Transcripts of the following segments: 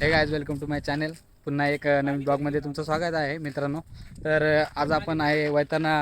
हे guys, welcome to my channel. पुन्हा एक नवीन ब्लॉगमध्ये तुमचं स्वागत आहे मित्रांनो. तर आज आपण आहे वैताना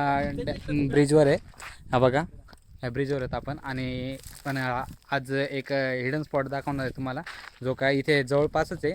ब्रिजवर आहे. हा बघा, ह्या ब्रिजवर आहेत आपण. आणि पण आज एक हिडन स्पॉट दाखवणार आहे तुम्हाला, जो काय इथे जवळपासच आहे.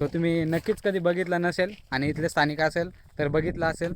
तो तुम्ही नक्कीच कधी बघितला नसेल आणि इथले स्थानिक असेल तर बघितला असेल,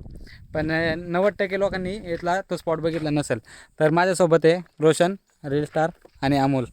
पण 90% लोकांनी इथला तो स्पॉट बघितला नसेल. तर माझ्यासोबत आहे रोशन, रील स्टार आणि अमोल.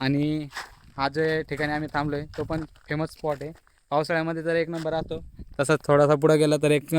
आणि हा जे ठिकाणी आम्ही थांबलो आहे तो पण फेमस स्पॉट आहे. पावसाळ्यामध्ये तर एक नंबर असतो. तसंच थोडासा पुढं गेला तर एक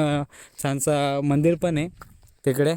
छानसा मंदिर पण आहे तिकडे.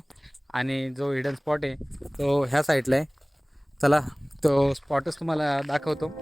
आणि जो हिडन स्पॉट आहे तो ह्या साईडला आहे. चला, तो स्पॉटच तुम्हाला दाखवतो.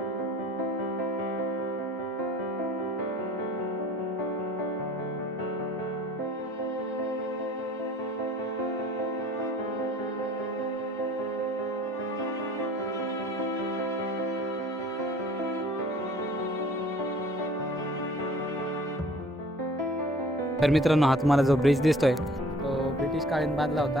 तर मित्रांनो, हा तुम्हाला जो ब्रिज दिसतोय तो ब्रिटिश काळात बांधला होता.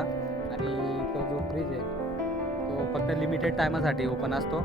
आणि तो जो ब्रिज आहे तो फक्त लिमिटेड टायमासाठी ओपन असतो,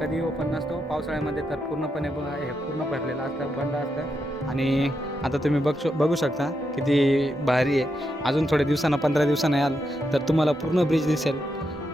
कधी ओपन नसतो. पावसाळ्यामध्ये तर पूर्णपणे हे पूर्ण भरलेलं असतं, बंद असतं. आणि आता तुम्ही बघू शकता किती भारी आहे. अजून थोड्या दिवसांना 15 दिवसांना याल तर तुम्हाला पूर्ण ब्रिज दिसेल.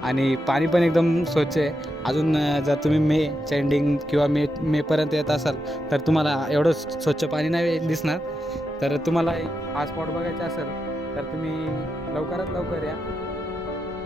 आणि पाणी पण एकदम स्वच्छ आहे. अजून जर तुम्ही मेच्या एंडिंग किंवा मेपर्यंत येत असाल तर तुम्हाला एवढं स्वच्छ पाणी नाही दिसणार. तर तुम्हाला हा स्पॉट बघायचा असेल तर तुम्ही लवकरात लवकर या.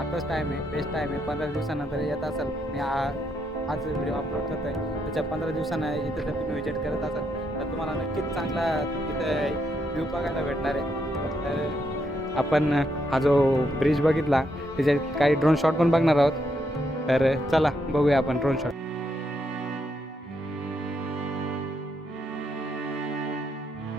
आताच टाईम आहे, बेस्ट टाईम आहे. 15 दिवसानंतर येत असाल, मी आज व्हिडिओ अपलोड करतो आहे त्याच्या 15 दिवसांना इथं जर तुम्ही विजिट करत असाल तर तुम्हाला नक्कीच चांगला इथं व्ह्यू बघायला भेटणार आहे. तर आपण हा जो ब्रिज बघितला त्याचे काही ड्रोन शॉट पण बघणार आहोत. तर चला बघूया आपण ड्रोन शॉट.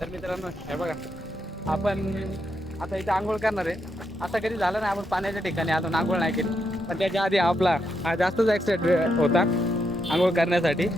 तर मित्रांनो, हे बघा, आपण आता इथे आंघोळ करणार आहे. आता कधी झालं नाही आपण पाण्याच्या ठिकाणी आलो आंघोळ नाही केली, पण त्याच्या आधी आपला हा जास्तच ॲक्सिडेंट होता आंघोळ करण्यासाठी.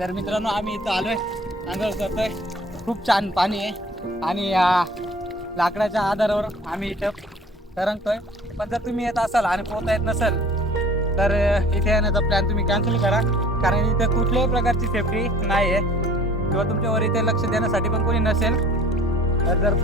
तर मित्रांनो, आम्ही इथं आलोय, आंघोळ करतोय. खूप छान पाणी आहे आणि लाकडाच्या आधारावर आम्ही इथं तरंगतोय. पण जर तुम्ही येत असाल आणि पोहता येत नसेल तर इथे येण्याचा प्लॅन तुम्ही कॅन्सल करा, कारण इथे कुठल्याही प्रकारची सेफ्टी नाही आहे किंवा तुमच्यावर इथे लक्ष देण्यासाठी पण कोणी नसेल. तर जर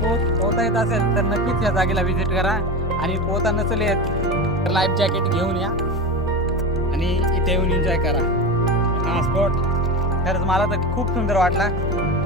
पोहता येत असेल तर नक्कीच या जागेला व्हिजिट करा. आणि पोहता नसेल येत तर लाईफ जॅकेट घेऊन या आणि इथे येऊन एन्जॉय करा हा स्पॉट. खरंच मला तर खूप सुंदर वाटला,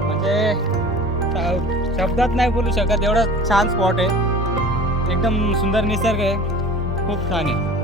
म्हणजे शब्दात नाही बोलू शकत एवढा छान स्पॉट आहे. एकदम सुंदर निसर्ग आहे, खूप छान आहे.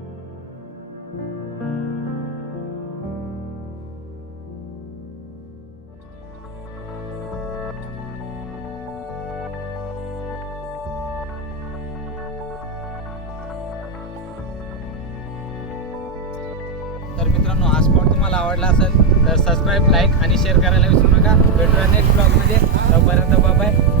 तर मित्रांनो, हा स्पॉट तुम्हाला आवडला असेल तर सबस्क्राईब, लाईक आणि शेअर करायला विसरू नका. भेटूया नेक्स्ट ब्लॉगमध्ये. तोपर्यंत बाय बाय.